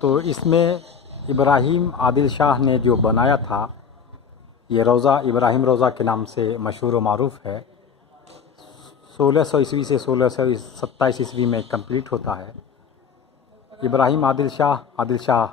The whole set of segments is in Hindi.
तो इसमें इब्राहिम आदिल शाह ने जो बनाया था, ये रोज़ा इब्राहिम रोज़ा के नाम से मशहूर व मारूफ़ है। 1600 ईस्वी से 1627 ईस्वी में कंप्लीट होता है। इब्राहिम आदिल शाह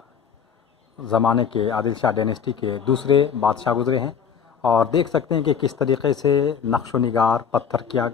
ज़माने के, आदिल शाह डायनेस्टी के दूसरे बादशाह गुज़रे हैं। और देख सकते हैं कि किस तरीक़े से नक्श व निगार पत्थर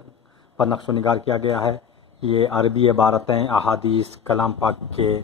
पर नक्श व निगार किया गया है। ये अरबी इबारतें, अहादीस, कलाम पाक के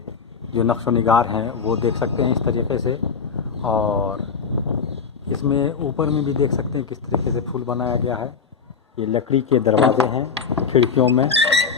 जो नक्श व निगार हैं वो देख सकते हैं इस तरीक़े से। और इसमें ऊपर में भी देख सकते हैं किस तरीके से फूल बनाया गया है। ये लकड़ी के दरवाज़े हैं खिड़कियों में,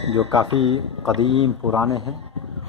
जो काफ़ी कदीम पुराने हैं।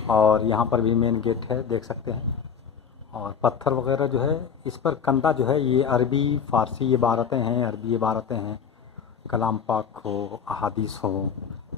और यहाँ पर भी मेन गेट है, देख सकते हैं। और पत्थर वगैरह जो है, इस पर कंधा जो है ये अरबी फ़ारसी इबारतें हैं, अरबी इबारतें हैं। कलाम पाक हो, अहादीस हो,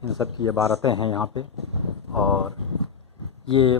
इन सब की इबारतें हैं यहाँ पे। और ये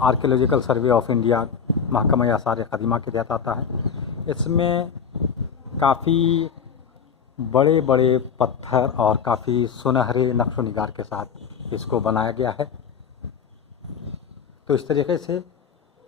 आर्कियोलॉजिकल सर्वे ऑफ इंडिया महकमा आसार क़दीमा के तहत आता है। इसमें काफ़ी बड़े बड़े पत्थर और काफ़ी सुनहरे नक्श व निगार के साथ इसको बनाया गया है। तो इस तरीके से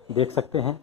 देख सकते हैं।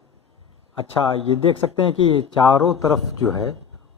अच्छा, ये देख सकते हैं कि चारों तरफ जो है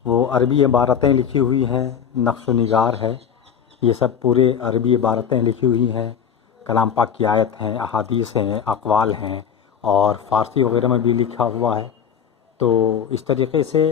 वो अरबी इबारतें लिखी हुई हैं, नक्श व निगार है। ये सब पूरे अरबी इबारतें लिखी हुई हैं, कलाम पाक की आयत हैं, अहादीस हैं, अक़वाल हैं, और फ़ारसी वगैरह में भी लिखा हुआ है। तो इस तरीके से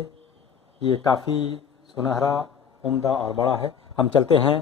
ये काफ़ी सुनहरा, उम्दा और बड़ा है। हम चलते हैं।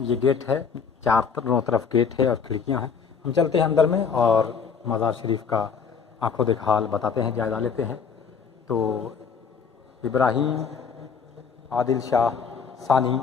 ये गेट है, चारों तरफ गेट है और खिड़कियां हैं। हम चलते हैं अंदर में और मज़ार शरीफ का आंखों देखा हाल बताते हैं, जायज़ा लेते हैं। तो इब्राहिम आदिल शाह सानी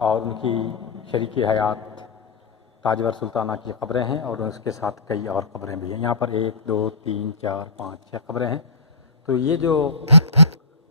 और उनकी शरीके हयात ताजवर सुल्ताना की क़ब्रें हैं, और उसके साथ कई और क़ब्रें भी हैं। यहाँ पर 1 2 3 4 5 6 क़ब्रें हैं। तो ये जो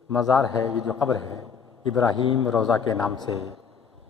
मज़ार है, ये जो क़ब्र है, इब्राहिम रोज़ा के नाम से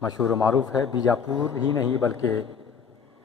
मशहूर मारूफ़ है। बीजापुर ही नहीं बल्कि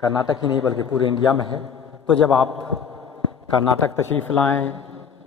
कर्नाटक ही नहीं बल्कि पूरे इंडिया में है। तो जब आप कर्नाटक तशरीफ़ लाएँ,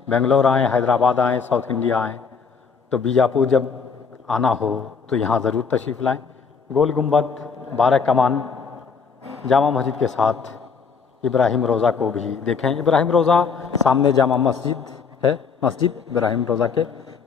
बेंगलोर आएँ, हैदराबाद आएँ, साउथ इंडिया आएँ, तो बीजापुर जब आना हो तो यहाँ ज़रूर तशरीफ़ लाएँ। गोल गुंबद, 12 कमान, जामा मस्जिद के साथ इब्राहिम रोज़ा को भी देखें। इब्राहिम रोज़ा सामने जामा मस्जिद है, मस्जिद इब्राहिम रोज़ा के,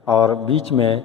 और बीच में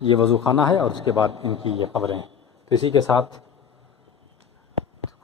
ये वज़ूखाना है, और उसके बाद इनकी ये क़ब्रें हैं। तो इसी के साथ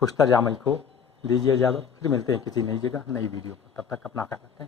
खुश्तर जामई को दीजिए इजाज़त। फिर मिलते हैं किसी नई जगह, नई वीडियो पर। तब तक अपना ख्याल रखें।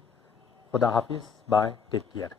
खुदा हाफिज़, बाय, टेक केयर।